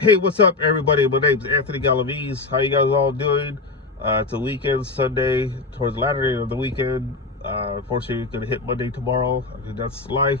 Hey, what's up, everybody? My name's Anthony Galaviz. How you guys all doing? It's a weekend, Sunday, towards the latter end of the weekend. Unfortunately, it's going to hit Monday tomorrow. I mean, that's life,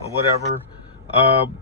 or whatever. Um,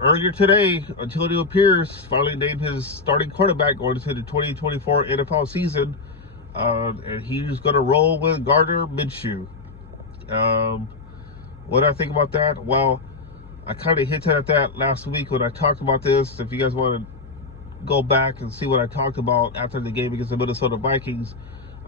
Earlier today, Antonio Pierce finally named his starting quarterback going into the 2024 NFL season, and he's going to roll with Gardner Minshew. Um, what do I think about that? Well, I kind of hinted at that last week when I talked about this. If you guys want to go back and see what I talked about after the game against the Minnesota Vikings,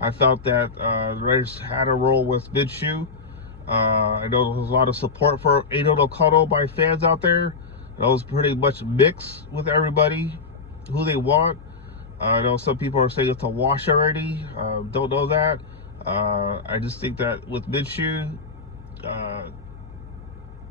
I felt that the Raiders had a role with Minshew. I know there was a lot of support for Aiden O'Connell by fans out there. It was pretty much mixed with everybody who they want. I know some people are saying it's a wash already. Don't know that. I just think that with Minshew, I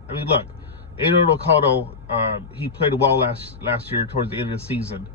mean, look, Aiden O'Connell, he played well last year towards the end of the season.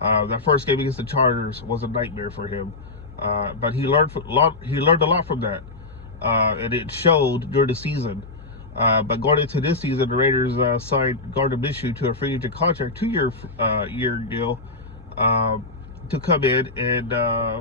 That first game against the Chargers was a nightmare for him, but he learned a lot from that, and it showed during the season. But going into this season, the Raiders signed Gardner Minshew to a free agent contract, 2-year deal, to come in and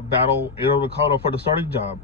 battle Aiden O'Connell for the starting job.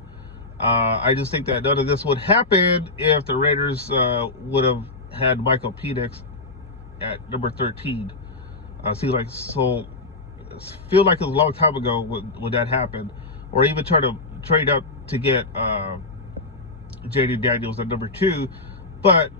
I just think that none of this would happen if the Raiders would have had Michael Penix at number 13. Feel like it was a long time ago when that happened, or even try to trade up to get J.D. Daniels at number 2, but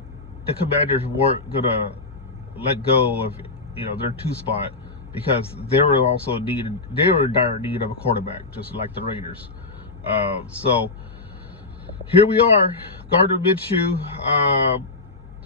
the Commanders weren't gonna let go of their 2 spot because they were also in dire need of a quarterback, just like the Raiders. So here we are, Gardner Minshew.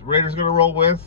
Raiders going to roll with.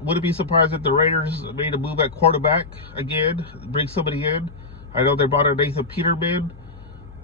Wouldn't be surprised if the Raiders made a move at quarterback again, bring somebody in. I know they brought in Nathan Peterman,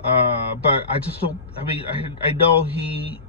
but I just don't. I mean, I know he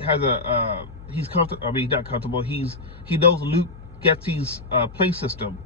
has he's comfortable. I mean, not comfortable. He knows Luke Getsy's play system,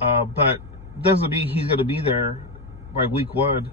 but doesn't mean he's going to be there by week 1.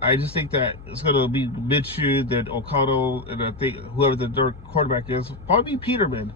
I just think that it's going to be Minshew, then O'Connell, and I think whoever the third quarterback is, probably Peterman.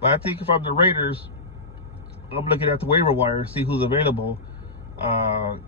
But I think if I'm the Raiders, I'm looking at the waiver wire, see who's available. Or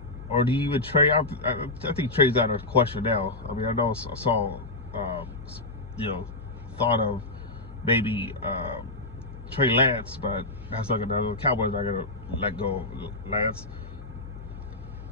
do you even trade? I think trade's out of question now. I mean, I know I saw, thought of maybe Trey Lance, but that's not gonna. The Cowboys not gonna let go of Lance.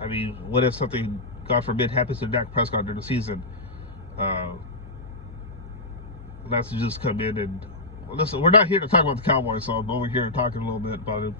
I mean, what if something, God forbid, happens to Dak Prescott during the season? Lance will just come in and listen. We're not here to talk about the Cowboys, so I'm over here talking a little bit about it.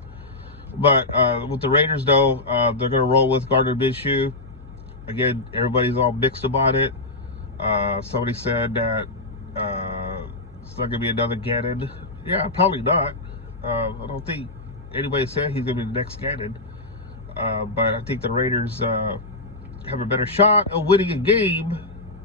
But with the Raiders, though, they're going to roll with Gardner Minshew. Again, everybody's all mixed about it. Somebody said that it's not going to be another Gannon. Yeah, probably not. I don't think anybody said he's going to be the next Gannon. But I think the Raiders have a better shot of winning a game.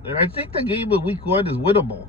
And I think the game of week 1 is winnable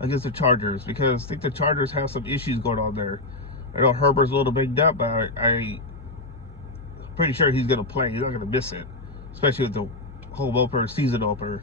against the Chargers, because I think the Chargers have some issues going on there. I know Herbert's a little banged up, but I'm pretty sure he's going to play. He's not going to miss it, especially with the home opener, season opener.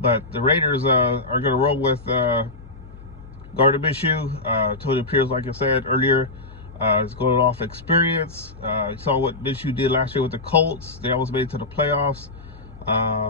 But the Raiders are going to roll with Gardner Minshew. Tony Pierce, like I said earlier, is going off experience. You saw what Minshew did last year with the Colts. They almost made it to the playoffs.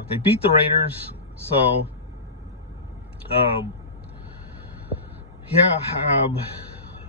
They beat the Raiders. So,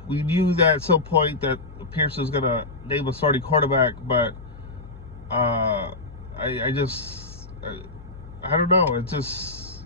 we knew that at some point that Pierce was going to name a starting quarterback, but I don't know. It just,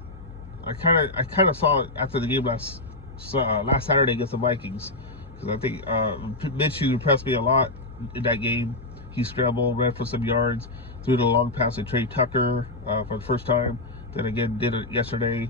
I kind of saw it after the game last Saturday against the Vikings, because I think Minshew impressed me a lot in that game. He scrambled, ran for some yards, threw the long pass to Trey Tucker for the first time. Then again, did it yesterday.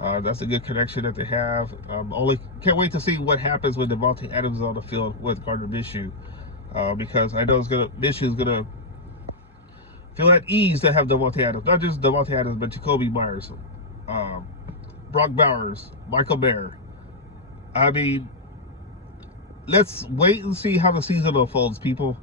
That's a good connection that they have. Can't wait to see what happens when Devontae Adams is on the field with Gardner Minshew, because I know Minshew's gonna feel at ease to have Devontae Adams, not just Devontae Adams, but Jacoby Myers, Brock Bowers, Michael Mayer. I mean, let's wait and see how the season unfolds, people.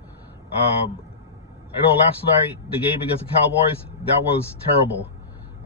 I know last night, the game against the Cowboys, that was terrible.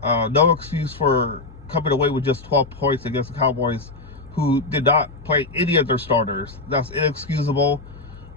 No excuse for coming away with just 12 points against the Cowboys, who did not play any of their starters. That's inexcusable.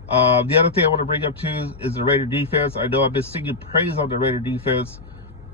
The other thing I want to bring up too is the Raider defense. I know I've been singing praise on the Raider defense.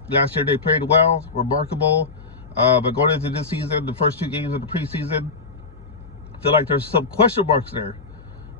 Last year they played well, remarkable. But going into this season, the first 2 games of the preseason, I feel like there's some question marks there.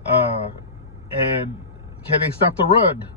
And can they stop the run?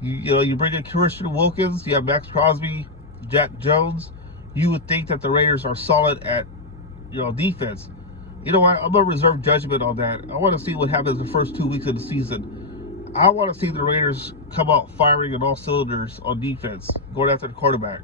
You bring in Christian Wilkins, you have Max Crosby, Jack Jones. You would think that the Raiders are solid at defense. You know what? I'm gonna reserve judgment on that. I want to see what happens the first 2 weeks of the season. I want to see the Raiders come out firing on all cylinders on defense, going after the quarterback,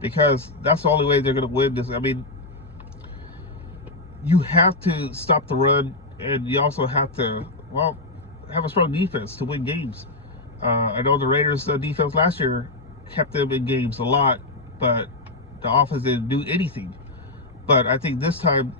because that's the only way they're gonna win this. I mean, you have to stop the run, and you also have to have a strong defense to win games. I know the Raiders' defense last year kept them in games a lot, but the offense didn't do anything. But I think this time,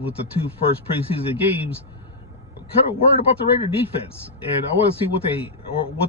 with the 2 first preseason games, I'm kind of worried about the Raider defense, and I want to see what they're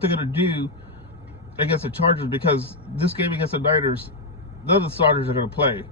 going to do against the Chargers, because this game against the Niners, none of the starters are going to play,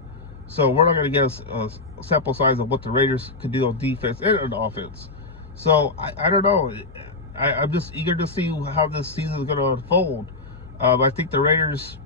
so we're not going to get a sample size of what the Raiders could do on defense and on offense. So I don't know. I'm just eager to see how this season is going to unfold. I think the Raiders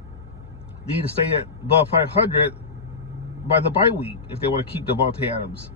need to stay at above 500 by the bye week if they want to keep Davante Adams.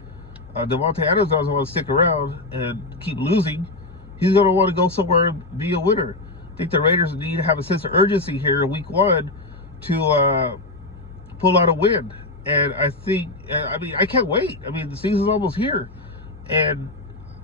Davante Adams doesn't want to stick around and keep losing. He's going to want to go somewhere and be a winner. I think the Raiders need to have a sense of urgency here in week 1 to pull out a win. And I can't wait. I mean, the season's almost here. And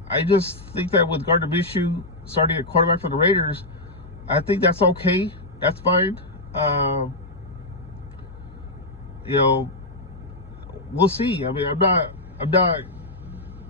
I just think that with Gardner Minshew starting at quarterback for the Raiders, I think that's okay. That's fine. We'll see. I mean, I'm not,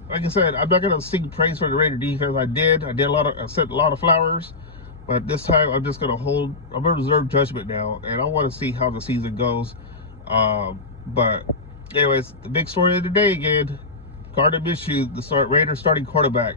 like I said, I'm not going to sing praise for the Raider defense. I sent a lot of flowers, but this time I'm just going to I'm going to reserve judgment now, and I want to see how the season goes. But anyways, the big story of the day again, Gardner Minshew, the Raiders starting quarterback,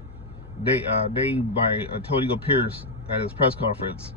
named by Antonio Pierce at his press conference.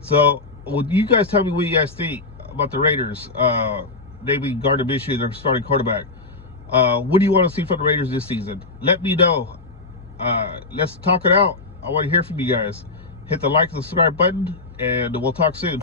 So, you guys tell me what you guys think about the Raiders naming Gardner Minshew their starting quarterback. What do you want to see from the Raiders this season? Let me know. Let's talk it out. I want to hear from you guys. Hit the like and subscribe button, and we'll talk soon.